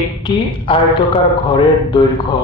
একটি আয়তাকার ঘরের দৈর্ঘ্য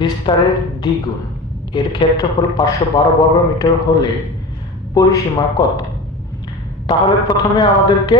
বিস্তারের দ্বিগুণ, এর ক্ষেত্রফল 512 বর্গমিটার হলে পরিসীমা কত? তাহলে প্রথমে আমাদেরকে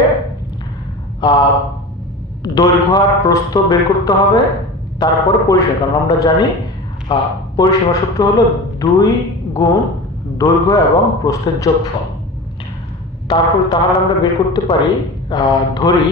দৈর্ঘ্য আর প্রস্থ বের করতে হবে, তারপরে পরিসীমা, কারণ আমরা জানি পরিসীমা সূত্র হলো 2 গুণ দৈর্ঘ্য এবং প্রস্থের যোগফল। তাহলে আমরা বের করতে পারি, ধরি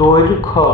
দৈর্ঘ্য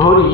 ধরি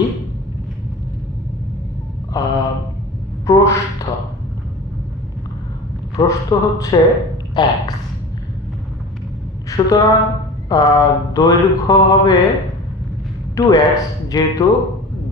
প্রস্থ হচ্ছে x, সুতরাং দৈর্ঘ্য হবে 2x, যেহেতু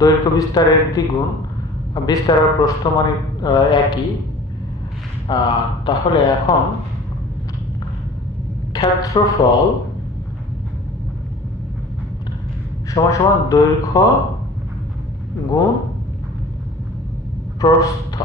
দৈর্ঘ্য বিস্তারের দ্বিগুণ, বিস্তার আর প্রস্থ মানে একই। তাহলে এখন ক্ষেত্রফল সমান সমান দৈর্ঘ্য গুণ প্রস্থ।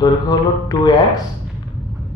দৈর্ঘ্য হলো 2x,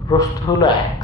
প্রস্থ হলো x,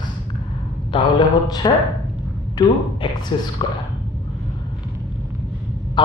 তাহলে হচ্ছে 2x²।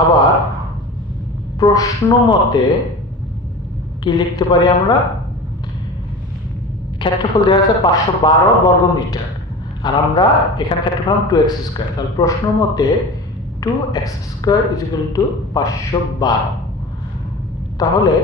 আবার প্রশ্ন মতে কি লিখতে পারি আমরা? ক্ষেত্রফল দেওয়া আছে 512 বর্গমিটার, আর আমরা এখানে ক্ষেত্রফল 2x², তাহলে প্রশ্ন মতে 2x² = 512। তাহলে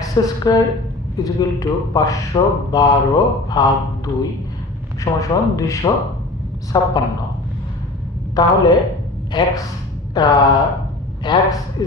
x² = 512/2 = 256। তাহলে x =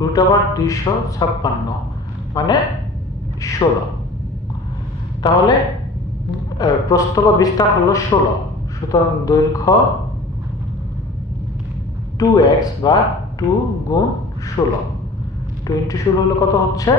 √256 মানে 16। তাহলে প্রস্থ বা বিস্তার হলো 16, সুতরাং দৈর্ঘ্য 2x বা 2 গুণ 16, 2 × 16 হলে কত হচ্ছে?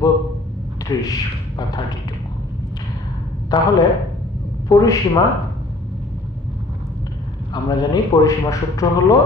32 বা 32। তাহলে পরিসীমা, আমরা জানি পরিসীমা সূত্র হলো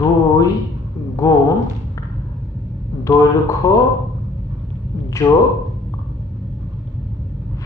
2 গুণ দৈর্ঘ্য যোগ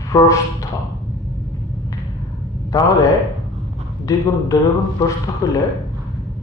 প্রস্থ। তাহলে 2 গুণ দৈর্ঘ্য গুণ প্রস্থ হলে,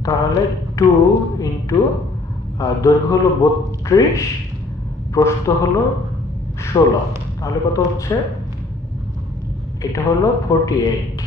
তাহলে 2 দৈর্ঘ্য হলো 32, প্রস্থ হলো 16, তাহলে কত হচ্ছে? এটা হলো 48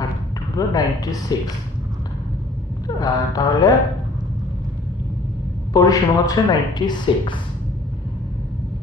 আর হলো 96। তাহলে পরিসীমা হচ্ছে 96।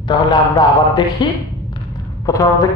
তাহলে আমরা আবার দেখি, প্রথমে আমাদের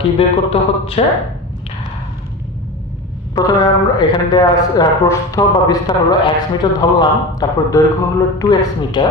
কি বের করতে হচ্ছে। প্রথমে আমরা এখানে প্রস্থ বা বিস্তার হলো x মিটার ধরলাম, তারপর দৈর্ঘ্য হলো 2x মিটার,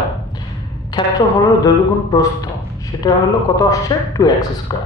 ক্ষেত্রফল হলো দৈর্ঘ্য গুণ প্রস্থ, সেটা হলো কত আসছে? 2x²।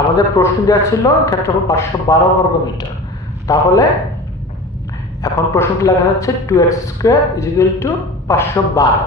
আমাদের প্রশ্ন দেওয়া ছিল ক্ষেত্রফল 512 বর্গমিটার, তাহলে এখন প্রশ্নটি লেখা যাচ্ছে 2x² = 512।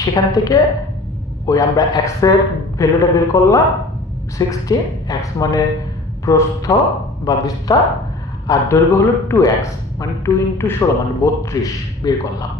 সেখান থেকে ওই আমরা x এর ভ্যালুটা বের করলাম 60, x মানে প্রস্থ বা বিস্তার, আর দৈর্ঘ্য হলো 2x মানে 2 × 16 মানে 32 বের করলাম।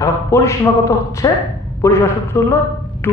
এখন পরিসীমা কত হচ্ছে? পরিসীমা সূত্র হলো 2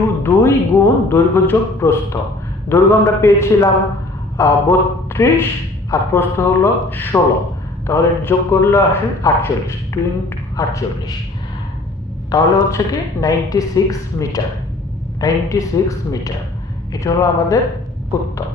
গুণ দৈর্ঘ্য যোগ প্রস্থ। দৈর্ঘ্য আমরা পেয়েছিলাম 32 আর প্রস্থ হলো 16, তাহলে যোগ করলে আসে 48, 2 × 48, তাহলে হচ্ছে কি 96 মিটার। 96 মিটার, এটা হলো আমাদের উত্তর।